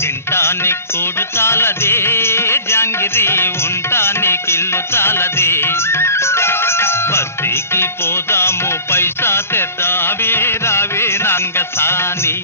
తింటానికి కూడు చాలదే జాంగిరి, ఉంటానికిల్లు చాలదే. బస్తీకి పోదాము పైసా తెద్దామే, రావే నంగసాని.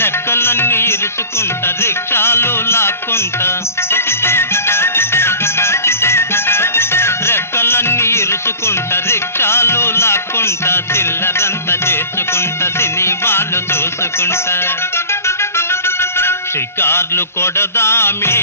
రెక్కలన్నీ ఇరుచుకుంటా రిక్షాలు లాక్కుంటా, రెక్కలన్నీ ఇరుచుకుంటా రిక్షాలు లాక్కుంటా, చిల్లరంతా చేసుకుంటా సినిమాలు చూసుకుంటా. షికార్లు కొడదామే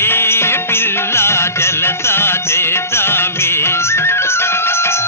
పిల్ల, జలసా చేద్దామే.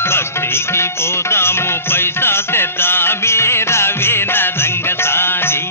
బస్తీకి పోదాము పైసా తెద్దామే, రావే నా రంగసాని.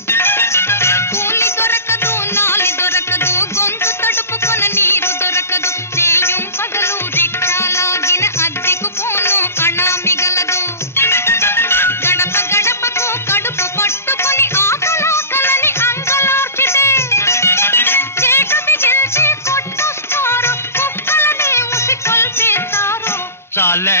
చాలే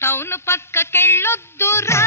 టౌన్ పక్కకెళ్ళొద్దురా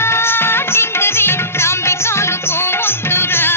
డింగరి, డాంబికాలు పోవద్దురా.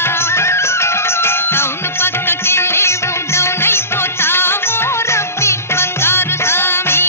టౌన్ పక్కకెళ్ళేవు డౌన్ అయిపోతావో, రబ్బి బంగారు సామి.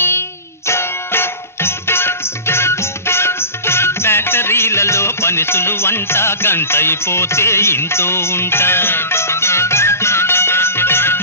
బ్యాటరీలలో పనిసులు వంట, గంటైపోతే ఇంటూ ఉంటా.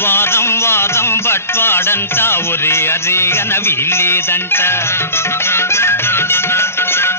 వారం వారం బట్వాడంట, ఒరే అరే అన వీల్లేదంట.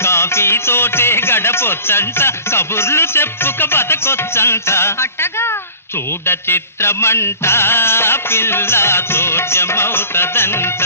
కాఫీతోటే గడపొచ్చంట, కబుర్లు చెప్పుక బతకొచ్చంట. చూడ చిత్రమంట పిల్ల సోద్యమవుతదంట.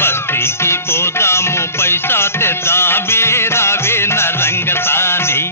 బస్తీకి పోదాము పైసా తెద్దామే, రావే నా రంగసాని.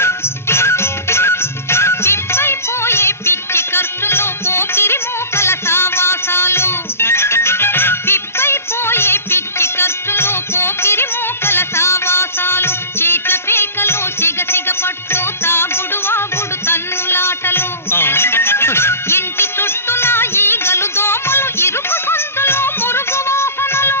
ఇంటి చుట్టూన ఈగలు దోమలు, ఇరుకు సందులో మురుగు వాసనలు,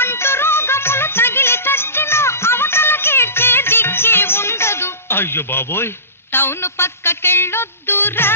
అంటు రోగములు తగిలి చచ్చిన అవతలకే దిక్కే ఉండదు. అయ్యో బాబోయ్, టౌన్ పక్కకెళ్ళొద్దురా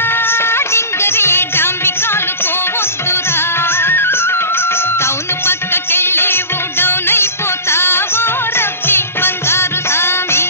డింగరి, డాంబికాలు పోవద్దురా. టౌన్ పక్కకెళ్ళేవు డౌన్ అయిపోతావో, రబ్బి బంగారు సామి.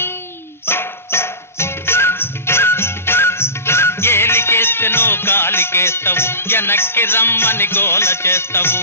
ఏలికేస్తేనో కాలికేస్తావు, వెనక్కి రమ్మని గోల చేస్తావు.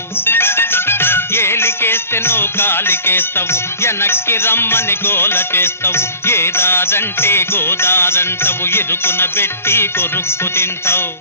ఏలికేస్తేనో కాలికేస్తావు, వెనక్కి రమ్మని గోల చేస్తావు. ఏదారంటే గోదారంటావు, ఇరుకున పెట్టి కొరుక్కు తింటావు.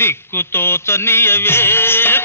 దిక్కుతోచనియవే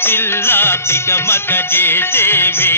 పిల్ల, తికమక చేసేవే.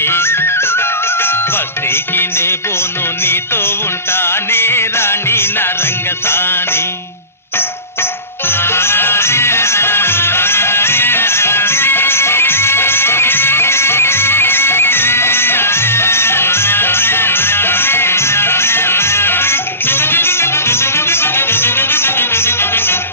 బస్తీకి నే బోను, నీతో ఉంటానే రాణి నా రంగసాని.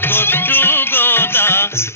కొట్టు గోదా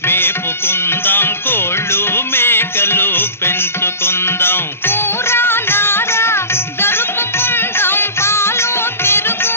మేపుకుందాం, కోళ్ళు మేకలు పెంచుకుందాం. కూరా నారా జరుపుకుందాం, పాలు పెరుగు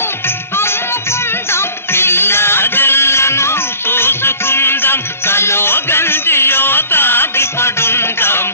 అమ్ముకుందాం. పిల్ల జల్లను చూసుకుందాం, కలో గంజియో తాగి పడుందాం.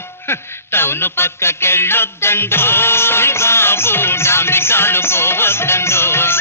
టౌన్ పక్కకెళ్ళొద్దండోయ్ బాబు, డాంబికాలు పోవద్దండోయ్.